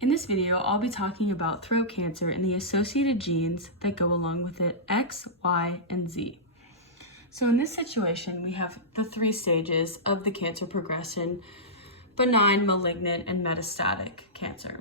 In this video, I'll be talking about throat cancer and the associated genes that go along with it, X, Y, and Z. So in this situation, we have the three stages of the cancer progression: benign, malignant, and metastatic cancer.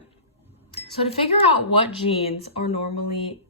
So to figure out what genes are normally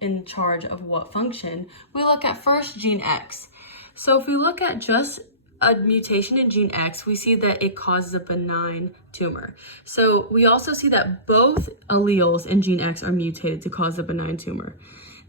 in charge of what function, we look at first gene X. So if we look at just a mutation in gene X, we see that it causes a benign tumor. So we also see that both alleles in gene X are mutated to cause a benign tumor.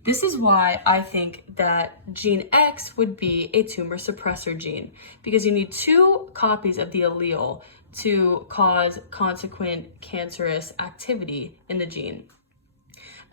This is why I think that gene X would be a tumor suppressor gene, because you need two copies of the allele to cause consequent cancerous activity in the gene.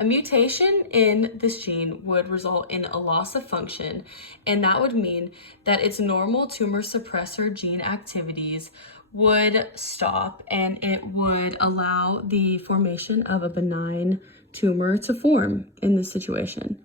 A mutation in this gene would result in a loss of function, and that would mean that its normal tumor suppressor gene activities would stop, and it would allow the formation of a benign tumor to form in this situation.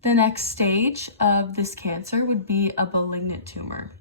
The next stage of this cancer would be a malignant tumor.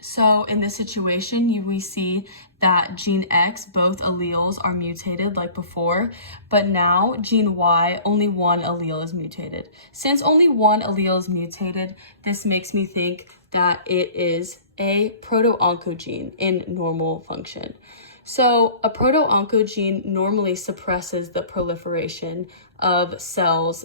So in this situation, we see that gene X, both alleles are mutated like before, but now gene Y, only one allele is mutated. Since only one allele is mutated, this makes me think that it is a proto-oncogene in normal function. So a proto-oncogene normally suppresses the proliferation of cells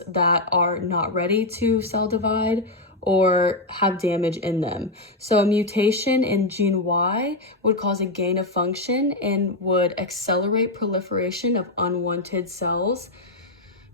that are not ready to cell divide or have damage in them. So a mutation in gene Y would cause a gain of function and would accelerate proliferation of unwanted cells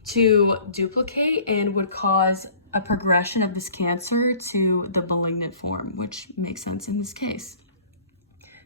to duplicate, and would cause a progression of this cancer to the malignant form, which makes sense in this case.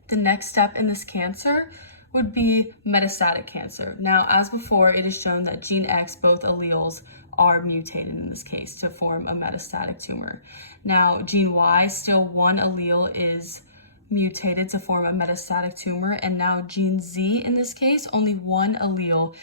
The next step in this cancer would be metastatic cancer. Now, as before, it is shown that gene X, both alleles, are mutated in this case to form a metastatic tumor. Now, gene Y, still one allele is mutated to form a metastatic tumor, and now gene Z, in this case, only one allele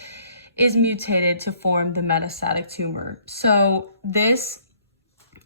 is mutated to form the metastatic tumor. So this,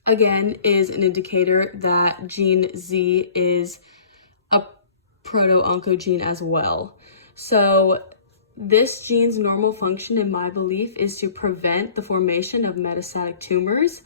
again, is an indicator that gene Z is a proto-oncogene as well. So this gene's normal function, in my belief, is to prevent the formation of metastatic tumors,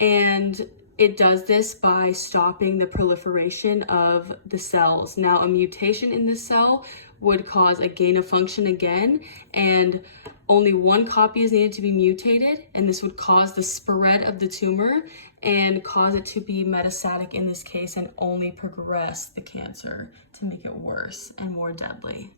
and it does this by stopping the proliferation of the cells. Now, a mutation in this cell would cause a gain of function again, and only one copy is needed to be mutated, and this would cause the spread of the tumor and cause it to be metastatic in this case, and only progress the cancer to make it worse and more deadly.